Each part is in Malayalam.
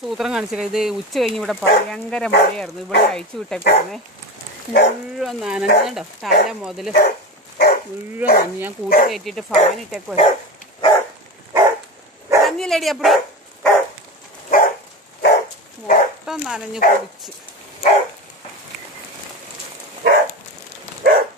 സൂത്രം കാണിച്ചില്ല. ഇത് ഉച്ച കഴിഞ്ഞ് ഇവിടെ ഭയങ്കര മഴയായിരുന്നു. ഇവിടെ അയച്ചു വിട്ടേക്കായിരുന്നേ. മുഴുവൻ നനഞ്ഞുണ്ടോ, തല മുതൽ മുഴുവൻ നനഞ്ഞു. ഞാൻ കൂട്ടി കയറ്റിയിട്ട് ഫാൻ ഇട്ടേക്കോ. നനഞ്ഞില്ലേടി അപ്പടി? മൊത്തം നനഞ്ഞ് കുടിച്ച്.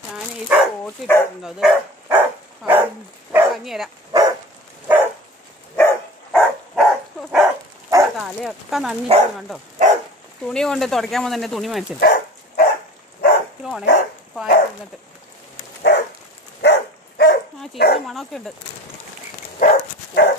ഞാൻ ഈ കോട്ട് ഇട്ടിട്ടുണ്ടോ? അത് പഞ്ഞുതരാം. തലയൊക്കെ നനഞ്ഞിരിക്കും കണ്ടോ. തുണി കൊണ്ട് തുടയ്ക്കാൻ തന്നെ തുണി മേടിച്ചിട്ട് ഇത്ര ഉണങ്ങി പാനിട്ട്. ആ ചീത്ത മണമൊക്കെ ഉണ്ട്.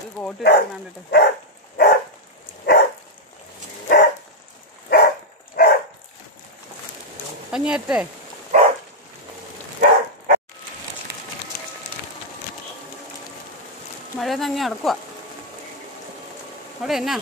ഈ കോട്ട് ഇട്ട് കണ്ടിട്ട് പഞ്ഞേറ്റേ. മഴ നഞ്ഞ് നടക്കുക അവിടെ. എന്നാ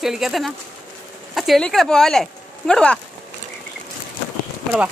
ചെളിക്കത്തന്നെ ആ ചെളിക്കടെ പോവാല്ലേ. ഇങ്ങോട്ട് വാ, ഇങ്ങോട്ട് വാ.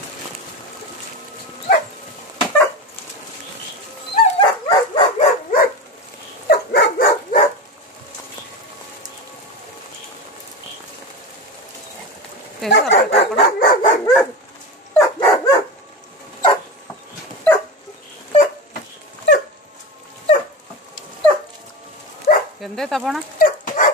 എന്തേ തപ്പോണ?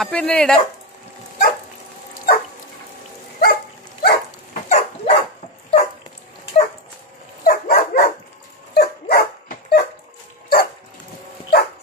അപ്പൊ എന്റെ ഇട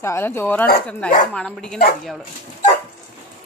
ശാലം ചോറാണ് വെച്ചിട്ടുണ്ടായി. മണം പിടിക്കണായിരിക്കും അവള്.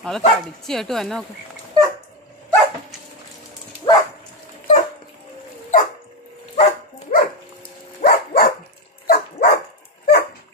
അവള് തടിച്ചായിട്ട് വന്നെ നോക്ക്.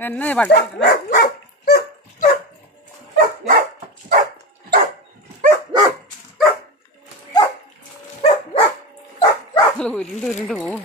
എന്നെ പട്ടിട്ട ഉരുണ്ട് ഉരുണ്ട് പോവും.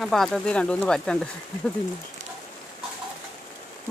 ആ പാത്രത്തിൽ രണ്ടുമൂന്ന് പറ്റുണ്ട്. ഇത് തിന്നു.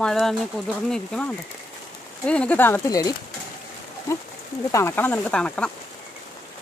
മഴ തന്നെ കുതിർന്നിരിക്കണം. കണ്ടോ. ഇത് നിനക്ക് തണുത്തില്ലേടി? നിനക്ക് തണക്കണം, നിനക്ക് തണക്കണം.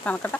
തണക്കട്ടെ.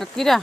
നക്കീരാ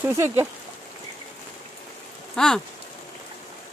ശുശി വയ്ക്ക. ആ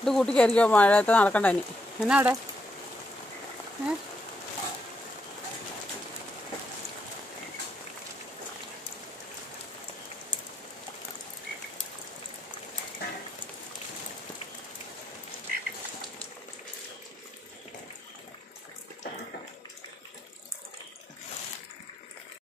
ഇത് കൂട്ടി കയറിക്കോ. മഴയത്ത് നടക്കണ്ട ഇനി. എന്നാ അവിടെ